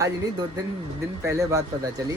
आज नहीं, 2-3 दिन पहले बात पता चली।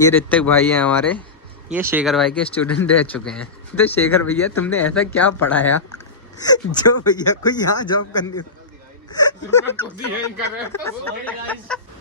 ये ऋतिक भाई हैं हमारे, ये शेखर भाई के स्टूडेंट रह चुके हैं। तो शेखर भैया तुमने ऐसा क्या पढ़ाया जो भैया को यहाँ जॉब करनी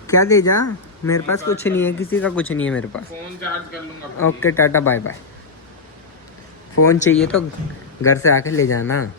क्या दे जा? मेरे पास कुछ नहीं है, किसी का कुछ नहीं है मेरे पास। फोन चार्ज कर लूंगा। Okay tata bye bye. Phone चाहिए तो घर से आके ले जाना।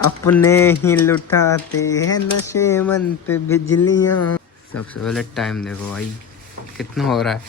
अपने ही लुटाते हैं नशे मन पे बिजलियाँ। सबसे पहले टाइम देखो भाई कितना हो रहा है,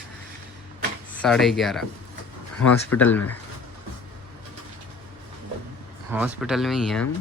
11:30। हॉस्पिटल में ही हैं हम।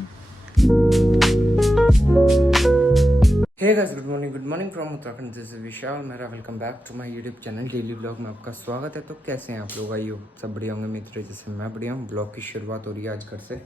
Hey guys, good morning from Uttarakhand. This is Vishal मेरा। Welcome back to my YouTube channel daily blog में आपका स्वागत है। तो कैसे हैं आप लोग? आइयो सब बढ़िया होंगे मित्र, जैसे मैं बढ़िया हूँ। ब्लॉग की शुरुआत हो रही है आज घर से,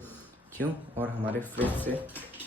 क्यों? और हमारे फ्रिज से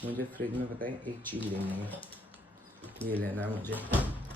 मुझे फ्रिज में बताइए एक चीज़ लेनी है। ये लेना है मुझे।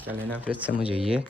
क्या लेना है फ्रिज से मुझे? ये,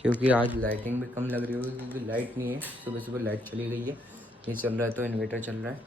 क्योंकि आज लाइटिंग भी कम लग रही होगी क्योंकि लाइट नहीं है। सुबह सुबह लाइट चली गई है। ये चल रहा है तो इन्वर्टर चल रहा है।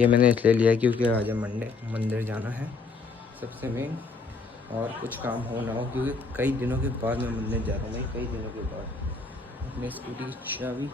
ये मैंने इसलिए लिया है क्योंकि आज मंडे, मंदिर जाना है सबसे मेन, और कुछ काम हो ना हो, क्योंकि कई दिनों के बाद मैं मंदिर जा रहा हूँ। कई दिनों के बाद अपनी स्कूटी की चाबी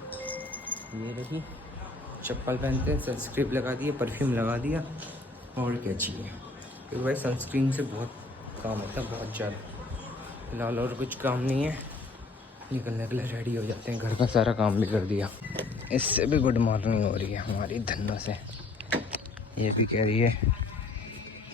ये रही, चप्पल पहनते, सनस्क्रीन लगा दिया, परफ्यूम लगा दिया, और क्या चाहिए? क्योंकि भाई सनस्क्रीन से बहुत काम होता है, बहुत ज़्यादा। फिलहाल और कुछ काम नहीं है, निकलने के लिए रेडी हो जाते हैं। घर का सारा काम भी कर दिया। इससे भी गुड मॉर्निंग हो रही है हमारी धन्नो से। ये भी कह रही है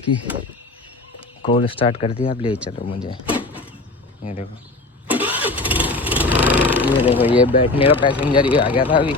कि कॉल स्टार्ट कर दिया, अब ले चलो मुझे। ये देखो ये बैठने का पैसेंजर ही आ गया था अभी।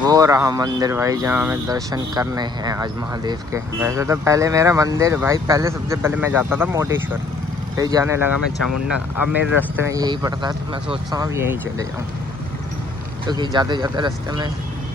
वो रहा मंदिर भाई जहाँ हमें दर्शन करने हैं आज महादेव के। वैसे तो पहले मेरा मंदिर भाई, पहले सबसे पहले मैं जाता था मोटेश्वर, फिर जाने लगा मैं चामुंडा। अब मेरे रास्ते में यही पड़ता है तो मैं सोचता हूँ अब यहीं चले जाऊँ, क्योंकि जाते जाते रास्ते में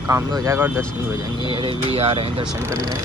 काम भी हो जाएगा और दर्शन भी हो जाएंगे। ये भी आ रहे हैं दर्शन करने,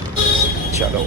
चलो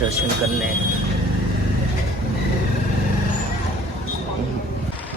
दर्शन करने।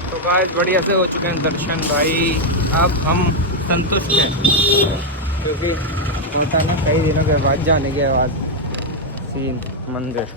तो गाइस बढ़िया से हो चुके हैं दर्शन भाई, अब हम संतुष्ट हैं। क्योंकि होता ना कई दिनों के बाद जाने के बाद सीन मंदिर,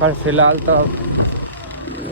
पर फिलहाल तो अब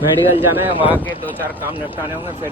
मेडिकल जाना है, वहाँ के 2-4 काम निपटाने होंगे,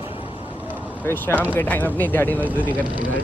फिर शाम के टाइम अपनी दिहाड़ी मजदूरी करके घर।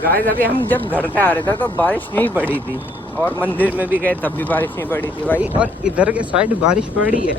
गाइस अभी हम जब घर पे आ रहे थे तो बारिश नहीं पड़ी थी, और मंदिर में भी गए तब भी बारिश नहीं पड़ी थी भाई। और इधर के साइड बारिश पड़ी है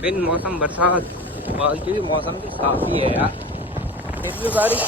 बिन मौसम बरसात, क्योंकि मौसम भी साफ ही है यार, इतनी बारिश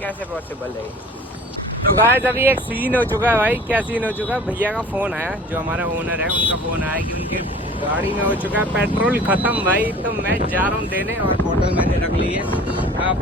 कैसे पॉसिबल है? तो गाइस अभी एक सीन हो चुका है भाई। क्या सीन हो चुका है? भैया का फ़ोन आया, जो हमारा ओनर है उनका फ़ोन आया कि उनके गाड़ी में हो चुका है पेट्रोल ख़त्म भाई। तो मैं जा रहा हूँ देने, और बोतल मैंने रख ली है। अब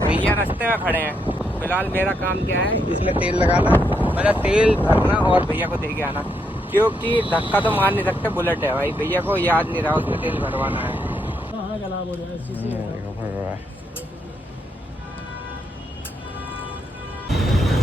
भैया रास्ते में खड़े हैं। फिलहाल मेरा काम क्या है, इसमें तेल लगाना, मतलब तेल भरना और भैया को दे के आना, क्योंकि धक्का तो मार नहीं सकते, बुलेट है भाई। भैया को याद नहीं रहा उसमें तेल भरवाना है।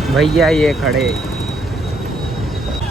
भैया ये खड़े,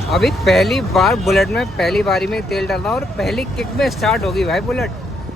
अभी पहली बार बुलेट में पहली बारी में तेल डाला और पहली किक में स्टार्ट होगी भाई बुलेट।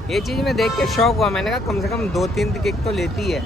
ये चीज़ मैं देख के शौक हुआ, मैंने कहा कम से कम 2-3 किक तो लेती है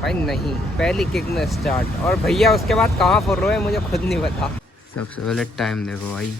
भाई। नहीं, पहली किक में स्टार्ट। और भैया उसके बाद कहाँ फुर रहे हैं मुझे खुद नहीं पता। सबसे पहले टाइम देखो भाई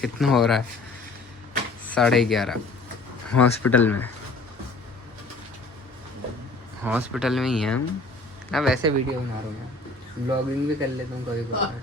कितना हो रहा है, 11:30। हॉस्पिटल में ही हैं हम। ना वैसे वीडियो बना रहा हूँ, ब्लॉगिंग भी कर लेता हूँ कभी कभार।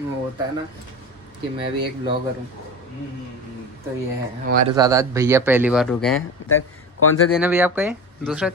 वो होता है ना कि मैं भी एक ब्लॉगर हूँ। तो ये है हमारे साथ आज भैया पहली बार रुके हैं। तक कौन सा दिन है भैया आपका? ये दूसरा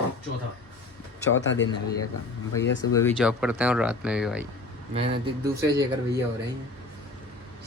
चौथा दिन है भैया का। भैया सुबह भी जॉब करते हैं और रात में भी भाई मेहनत। दूसरे शेखर भैया हो रहे हैं।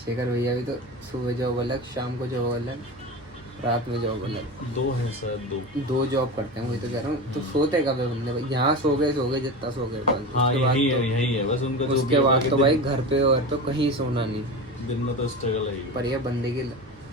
शेखर भैया भी तो सुबह जॉब अलग, शाम को जॉब अलग, रात में जॉब अलग। 2 हैं सर, 2 जॉब करते हैं। वही तो कह रहा हूँ। तो सोते कब है बंदे भाई? यहाँ सो गए जितना सो गए बस। हाँ, यही है बस उनका। उसके बाद तो भाई घर पे और तो कहीं सोना नहीं, दिन में तो स्ट्रगल है। पर ये बंदे की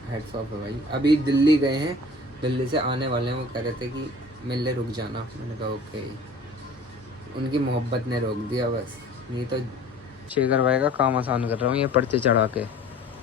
हेड्स ऑफ है भाई। अभी दिल्ली गए हैं, दिल्ली से आने वाले हैं। वो कह रहे थे कि मिलने रुक जाना, मैंने कहा ओके। उनकी मोहब्बत ने रोक दिया बस, नहीं तो शेखर भाई का काम आसान कर रहा हूँ ये पर्चे चढ़ा के।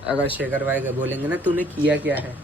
अगर शेखर भाई का बोलेंगे ना तूने किया क्या है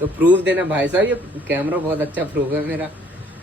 तो प्रूफ देना भाई साहब, ये कैमरा बहुत अच्छा प्रूफ है मेरा।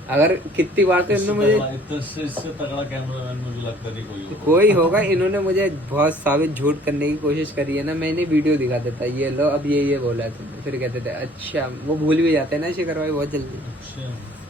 अगर कितनी बार तो इन्होंने मुझे इससे तगड़ा कैमरामैन मुझे लगता नहीं कोई होगा, इन्होंने मुझे बहुत साबित झूठ करने की कोशिश करी है ना। मैंने वीडियो दिखा देता ये लो अब ये बोला है तुमने, फिर कहते थे अच्छा, वो भूल भी जाते हैं ना शेखर भाई बहुत जल्दी।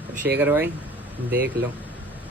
अब शेखर भाई देख लो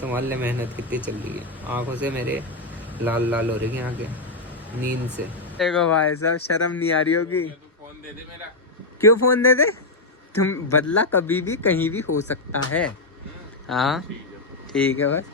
तुम्हारे लिए मेहनत कितनी चल रही है, आंखों से मेरे लाल लाल हो रही है आंखें नींद से। देखो भाई साहब शर्म नहीं आ रही होगी। फोन दे दे मेरा। क्यों फोन दे दे, तुम बदला कभी भी कहीं भी हो सकता है। हाँ ठीक है, बस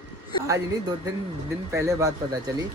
आज नहीं 2-3 दिन पहले बात पता चली।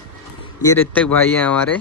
ये ऋतिक भाई हैं हमारे,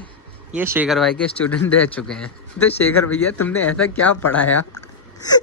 ये शेखर भाई के स्टूडेंट रह चुके हैं। तो शेखर भैया तुमने ऐसा क्या पढ़ाया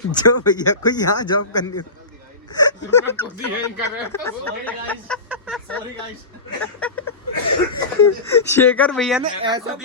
जो भैया को यहाँ जॉब करनी हो? शेखर भैया ने ऐसा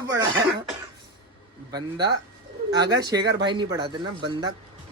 पढ़ाया बंदा, अगर शेखर भाई नहीं पढ़ाते ना बंदा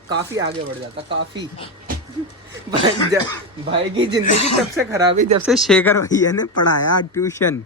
काफी आगे बढ़ जाता, काफी। भाई की जिंदगी तब से खराब हुई जब से शेखर भैया ने पढ़ाया ट्यूशन।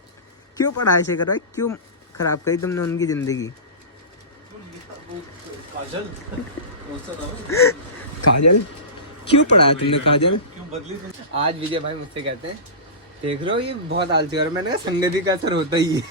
क्यों पढ़ाया शेखर भाई, क्यों खराब करी तुमने उनकी जिंदगी? काजल क्यों पढ़ाया तुमने, काजल क्यों बदली तुमने? आज विजय भाई मुझसे कहते हैं देख रहे हो ये बहुत आलसी हो रहा है। मैंने कहा संगति का असर होता ही है।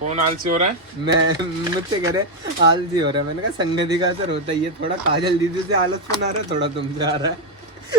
कौन आलसी हो रहा है? मैं मुझसे कह रहे आलसी हो रहा है, मैंने कहा संगति का असर होता ही है। थोड़ा काजल दीदी से आलस बना रहा है, थोड़ा तुमसे आ रहा है,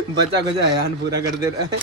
बचा कुचा अयान पूरा कर दे रहा है।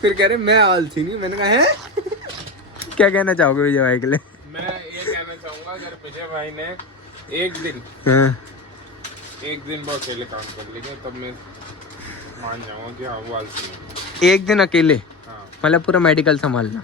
फिर कह रहे मैं आलसी नहीं, मैंने कहा है क्या कहना चाहोगे विजय भाई के लिए? मैं ये कहना चाहूंगा अगर विजय भाई ने एक दिन वो अकेले काम कर लेंगे तब मैं मान जाऊंगा कि हाँ वो आलसी है। एक दिन अकेले? हाँ, मतलब पूरा मेडिकल संभालना?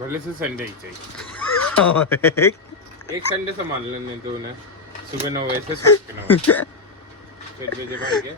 भले से संडे ही चाहिए। एक संडे संभाल लेने तो उन्हें सुबह 9 बजे से शाम के 9 बजे। फिर विजय भाई के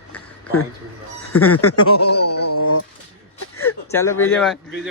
पाँव छूंगा। चलो विजय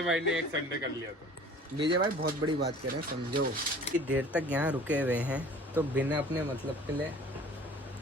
भाई ने एक संडे कर लिया था। विजय भाई बहुत बड़ी बात कर रहे हैं, समझो कि देर तक यहाँ रुके हुए हैं तो बिना अपने मतलब के लिए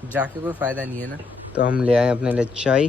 जाके कोई फायदा नहीं है ना। तो हम ले आए अपने लिए चाय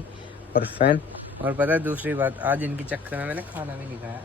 और फैन। और पता है दूसरी बात, आज इनके चक्कर में मैंने खाना भी नहीं खाया।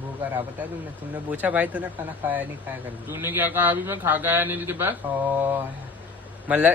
भूखा रहा, पता है तुमने पूछा भाई तूने खाना खाया नहीं खाया कर? तूने क्या कहा अभी? मैं खा गया अनिल के पास। और मतलब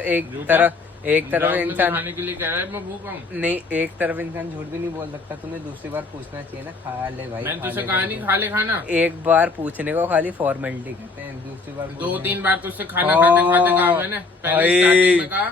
एक तरफ इंसान खाने के लिए कह रहा है मैं भूखा हूँ। नहीं, एक तरफ इंसान झूठ भी नहीं बोल सकता। तुम्हें दूसरी बार पूछना चाहिए ना, खा ले भाई। मैंने तुझसे कहा नहीं खा ले खाना। एक बार पूछने को खाली फॉर्मेलिटी कहते हैं, दूसरी बार 2-3 बार तुझसे खाना खाते कहा मैंने। पहले स्टार्टिंग में कहा,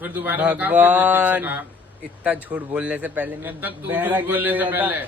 फिर दोबारा में कहा, फिर भगवान कहा। इतना झूठ बोलने से पहले मैं तब तू बहरा झूठ बोलने से पहले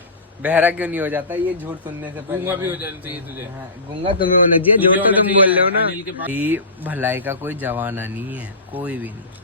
बहरा क्यों नहीं हो जाता ये झूठ सुनने से पहले? गूंगा भी हो जाना चाहिए तुझे। हाँ, गूंगा तुम्हें होना चाहिए, तुझे जो तो होना तुम चाहिए, बोल रहे हो ना। अनिल के पास। ये भलाई का कोई जमाना नहीं है, कोई भी नहीं।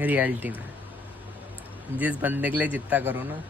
रियलिटी में जिस बंदे के लिए जितना करो ना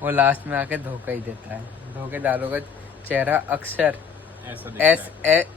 वो लास्ट में आके धोखा ही देता है। धोखेदारों का चेहरा अक्सर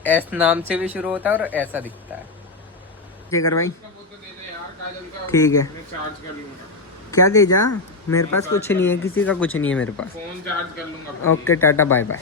एस नाम से भी शुरू होता है और ऐसा दिखता है। शेखर भाई ठीक है, चार्ज कर लूंगा। क्या दे जा, मेरे पास कुछ नहीं है, किसी का कुछ नहीं है मेरे पास। फोन चार्ज कर लूंगा। Okay tata bye bye.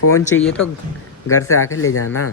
Phone चाहिए तो घर से आके ले जाना।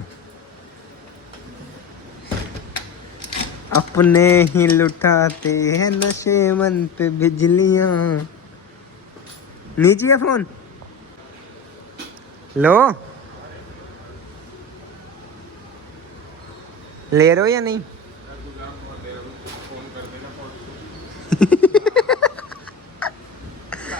अपने ही लुटाते हैं नशे मन पे बिजलियां। नीचे है फोन, लो ले रहे हो या नहीं?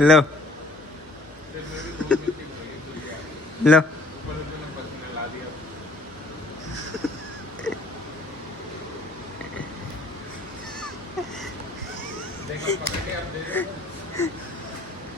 लो लो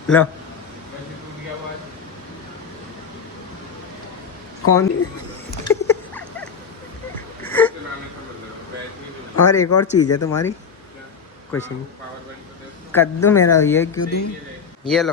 लो कौन? और एक और चीज है तुम्हारी, कुछ नहीं। कद्दू मेरा ये क्यों दूं? ये लो,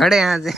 अरे यहाँ से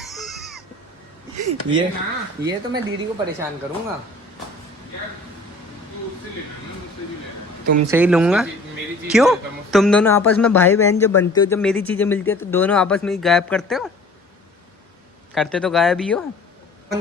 ये तो मैं दीदी को परेशान करूंगा। तुमसे ही लूंगा। क्यों? तुम दोनों आपस में भाई बहन जो बनते हो, जब मेरी चीजें मिलती है तो दोनों आपस में गायब करते हो। करते तो गायब ही हो। फोन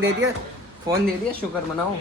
दे दिया, शुक्र मनाओ।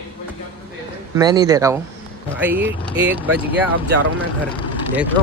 मैं नहीं दे रहा हूँ भाई, 1 बज गया। अब जा रहा हूँ मैं घर। देख लो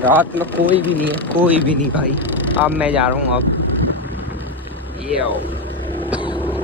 रात में कोई भी नहीं है, कोई भी नहीं भाई। अब मैं जा रहा हूँ, अब ये आओ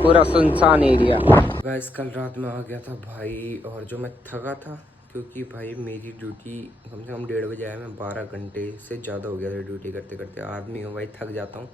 पूरा सुनसान एरिया। गाइस कल रात में आ गया था भाई, और जो मैं थका था क्योंकि भाई मेरी ड्यूटी कम से कम 1:30 बजे आया, मैं 12 घंटे से ज़्यादा हो गया था ड्यूटी करते करते। आदमी हूँ भाई, थक जाता हूँ,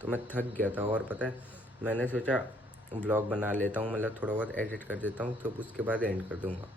तो मैं थक गया था। और पता है मैंने सोचा ब्लॉग बना लेता हूँ, मतलब थोड़ा बहुत एडिट कर देता हूँ, तो उसके बाद एंड कर दूँगा।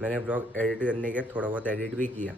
मैंने ब्लॉग एडिट करने के थोड़ा बहुत एडिट भी किया,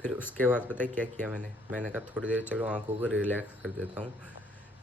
फिर उसके बाद पता है क्या किया मैंने कहा थोड़ी देर चलो आंखों को रिलैक्स कर देता हूँ।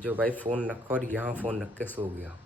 जो भाई फ़ोन रखा और यहाँ फ़ोन रख के सो गया।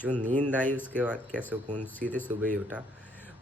जो नींद आई उसके बाद क्या सुकून, सीधे सुबह ही उठा।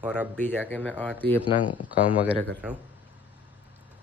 और अब भी जाके मैं आते ही अपना काम वगैरह कर रहा हूँ।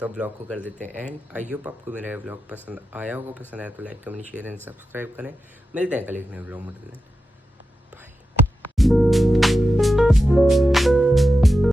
तो ब्लॉग को कर देते हैं एंड। आई होप आपको मेरा ये ब्लॉग पसंद आया होगा। पसंद आया तो like comment share and subscribe करें। मिलते हैं कल एक नए ब्लॉग में। बाय।